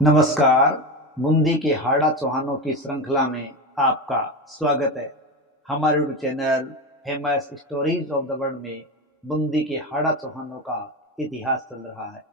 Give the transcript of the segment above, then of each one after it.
नमस्कार। बूंदी के हाड़ा चौहानों की श्रृंखला में आपका स्वागत है। हमारे YouTube channel famous stories of the world में बूंदी के हाड़ा चौहानों का इतिहास चल रहा है।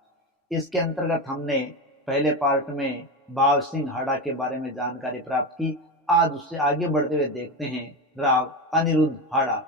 इसके अंतर्गत हमने पहले पार्ट में भाव सिंह हाड़ा के बारे में जानकारी प्राप्त की। आज उससे आगे बढ़ते हुए देखते हैं राव अनिरुद्ध हाड़ा।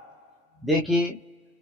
देखिए,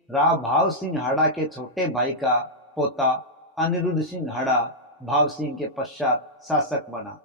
राव भाव सिंह हाड़ा के छोटे भाई का पोता अनिरुद्ध सिंह हाड़ा भाव सिंह के पश्चात शासक बना।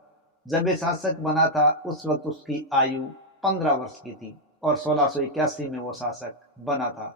जब ये शासक बना था उस वक्त उसकी आयु 15 वर्ष की थी और 1681 में वो शासक बना था।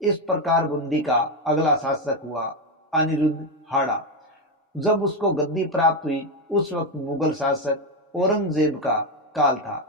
इस प्रकार बूंदी का अगला शासक हुआ अनिरुद्ध हाड़ा। जब उसको गद्दी प्राप्त हुई उस वक्त मुगल शासक औरंगजेब का काल था।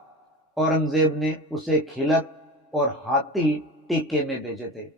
औरंगजेब ने उसे खिलत और हाथी टीके में भेजे थे।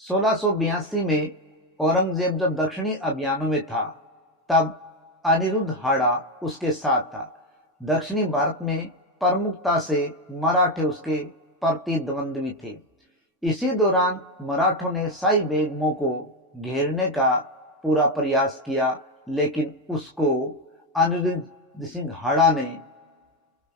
1682 में औरंगजेब जब दक्षिणी अभियानों में था तब अनिरुद्ध हाड़ा उसके साथ था। दक्षिणी भारत में प्रमुखता से मराठे उसके प्रतिद्वंद्वी थे। इसी दौरान मराठों ने शाही बेगमों को घेरने का पूरा प्रयास किया, लेकिन उसको अनिरुद्ध सिंह हाड़ा ने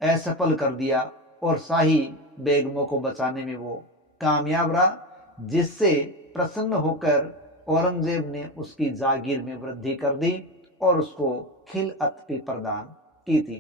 असफल कर दिया और शाही बेगमों को बचाने में वो कामयाब रहा, जिससे प्रसन्न होकर औरंगजेब ने उसकी जागीर में वृद्धि कर दी और उसको खिलअत भी प्रदान की थी।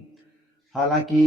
हालांकि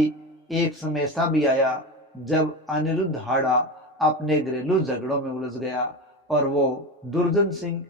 एक समय ऐसा भी आया जब अनिरुद्ध हाड़ा अपने घरेलू झगड़ों में उलझ गया और वो दुर्जन सिंह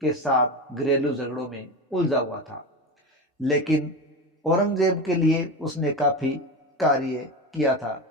के साथ घरेलू झगड़ों में उलझा हुआ था, लेकिन औरंगजेब के लिए उसने काफी कार्य किया था।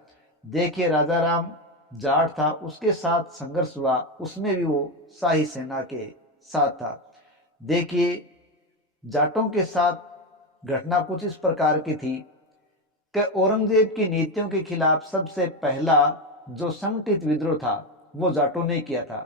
देखिए, राजा राम जाट था, उसके साथ संघर्ष हुआ, उसमें भी वो शाही सेना के साथ था। देखिए, जाटों के साथ घटना कुछ इस प्रकार की थी कि औरंगजेब की नीतियों के खिलाफ सबसे पहला जो संगठित विद्रोह था वो जाटों ने किया था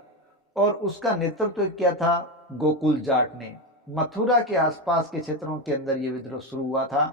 और उसका नेतृत्व किया था गोकुल जाट ने। मथुरा के आसपास के क्षेत्रों के अंदर यह विद्रोह शुरू हुआ था।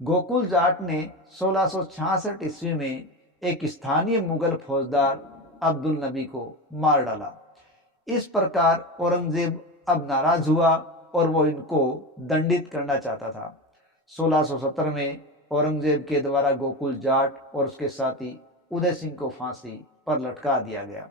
गोकुल जाट ने 1666 ईस्वी में एक स्थानीय मुगल फौजदार अब्दुल नबी को मार डाला। इस प्रकार औरंगजेब अब नाराज हुआ और वो इनको दंडित करना चाहता था। 1670 में औरंगजेब के द्वारा गोकुल जाट और उसके साथी उदय सिंह को फांसी पर लटका दिया गया।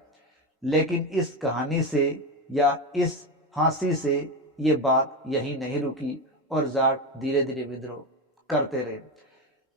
लेकिन इस कहानी से या इस फांसी से ये बात यही नहीं रुकी और जाट धीरे धीरे विद्रोह करते रहे।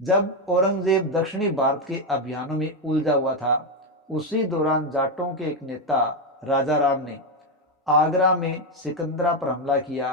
जब औरंगजेब दक्षिणी भारत के अभियानों में उलझा हुआ था, उसी दौरान जाटों के एक नेता राजा राम ने आगरा में सिकंदरा पर हमला किया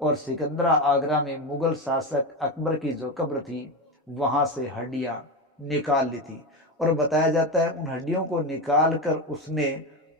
और सिकंदरा आगरा में मुगल शासक अकबर की जो कब्र थी वहां से हड्डियां निकाल ली थी और बताया जाता है उन हड्डियों को निकाल कर उसने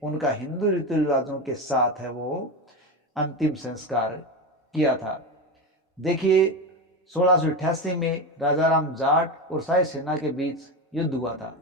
उनका हिंदू रीति रिवाजों के साथ है वो अंतिम संस्कार किया था। देखिए, 1688 में राजा राम जाट और शाही सेना के बीच युद्ध हुआ था।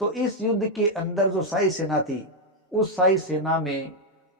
तो इस युद्ध के अंदर जो शाही सेना थी, उस शाही सेना में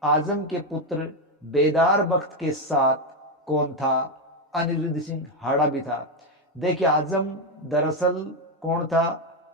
आजम के पुत्र बेदार बख्त के साथ कौन था? अनिरुद्ध सिंह हाड़ा भी था। देखिए, आजम दरअसल कौन था?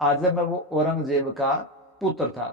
आजम है वो औरंगजेब का पुत्र था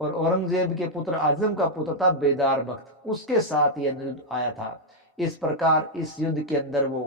और औरंगजेब के पुत्र आजम का पुत्र था बेदार बख्त, उसके साथ ये अनिरुद्ध आया था। इस प्रकार इस युद्ध के अंदर वो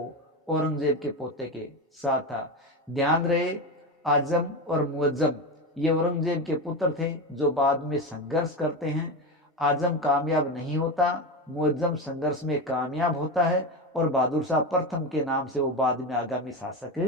औरंगजेब के पोते के साथ था। ध्यान रहे, आजम और मुअज्जम ये औरंगजेब के पुत्र थे जो बाद में संघर्ष करते हैं। आजम कामयाब नहीं होता, मुअज्जम संघर्ष में कामयाब होता है और बहादुर शाह प्रथम के नाम से वो बाद में आगामी शासक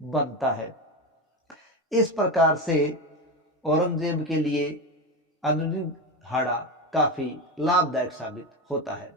बनता है। इस प्रकार से औरंगजेब के लिए अनिरुद्ध हाड़ा काफी लाभदायक साबित होता है।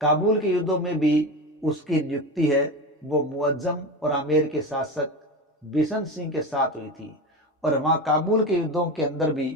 काबुल के युद्धों में भी उसकी नियुक्ति है वो मुअज्जम और आमेर के शासक बिशन सिंह के साथ हुई थी और वहां काबुल के युद्धों के अंदर भी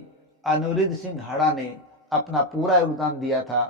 अनिरुद्ध सिंह हाड़ा ने अपना पूरा योगदान दिया था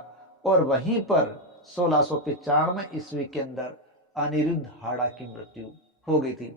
और वहीं पर 1695 ईस्वी के अंदर अनिरुद्ध हाड़ा की मृत्यु हो गई थी।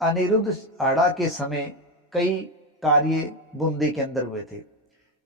अनिरुद्ध हाड़ा के समय कई कार्य बूंदी के अंदर हुए थे।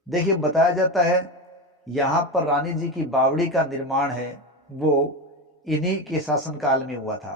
देखिए, बताया जाता है यहाँ पर रानी जी की बावड़ी का निर्माण है वो इन्हीं के शासनकाल में हुआ था।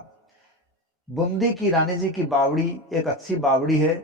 बूंदी की रानी जी की बावड़ी एक अच्छी बावड़ी है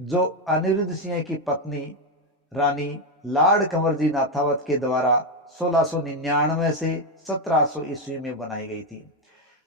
जो अनिरुद्ध सिंह की पत्नी रानी लाड कंवर जी नाथावत के द्वारा 1699 से 1700 ईस्वी में बनाई गई थी।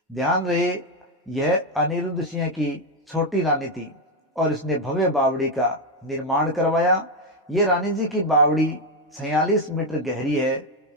ध्यान रहे, यह अनिरुद्ध सिंह की छोटी रानी थी और इसने भव्य बावड़ी का निर्माण करवाया। ये रानी जी की बावड़ी 46 मीटर गहरी है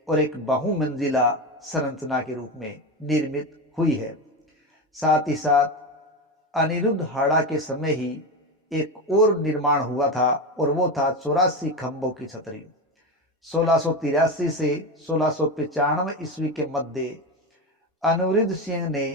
और एक बहुमंजिला संरचना के रूप में निर्मित हुई है। साथ ही साथ अनिरुद्ध हाड़ा के समय ही एक और निर्माण हुआ था और वो था 84 खंभों की छतरी। 1683 से 1695 ईस्वी के मध्य अनिरुद्ध सिंह ने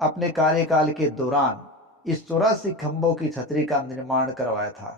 अपने कार्यकाल के दौरान इस 84 खंभों की छतरी का निर्माण करवाया था।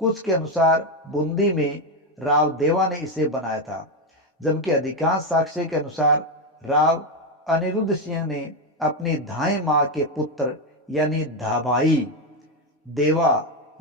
कुछ के अनुसार बूंदी में राव देवा ने इसे बनाया था, जबकि अधिकांश साक्ष्य के अनुसार राव अनिरुद्ध सिंह ने अपनी धाई मां के पुत्र यानी धाभाई देवा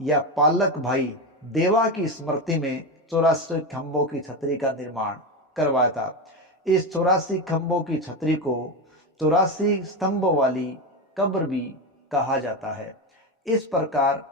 या पालक भाई देवा की स्मृति में 84 खंभों की छतरी का निर्माण करवाया था। इस 84 खंभों की छतरी को 84 स्तंभों वाली कब्र भी कहा जाता है। इस प्रकार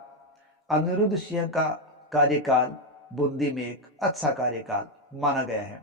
अनिरुद्ध सिंह का कार्यकाल बूंदी में एक अच्छा कार्यकाल माना गया है।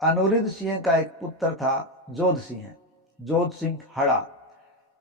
अनिरुद्ध सिंह का एक पुत्र था जोध सिंह हड़ा।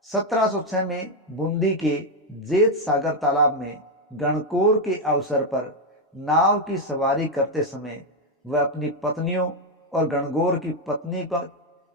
1706 में बूंदी के जेत सागर तालाब में गणकौर के अवसर पर नाव की सवारी करते समय वह अपनी पत्नियों और गणगौर की पत्नी का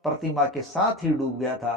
प्रतिमा के साथ ही डूब गया था।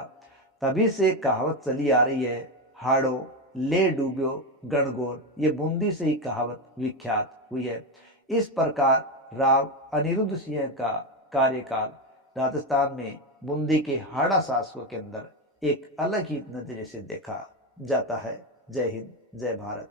तभी से कहावत चली आ रही है, हाड़ो ले डूब्यो गणगौर। ये बूंदी से ही कहावत विख्यात हुई है। इस प्रकार राव अनिरुद्ध सिंह का कार्यकाल राजस्थान में बूंदी के हाड़ा शासकों के अंदर एक अलग ही नजरिए से देखा जाता है। जय हिंद, जय भारत।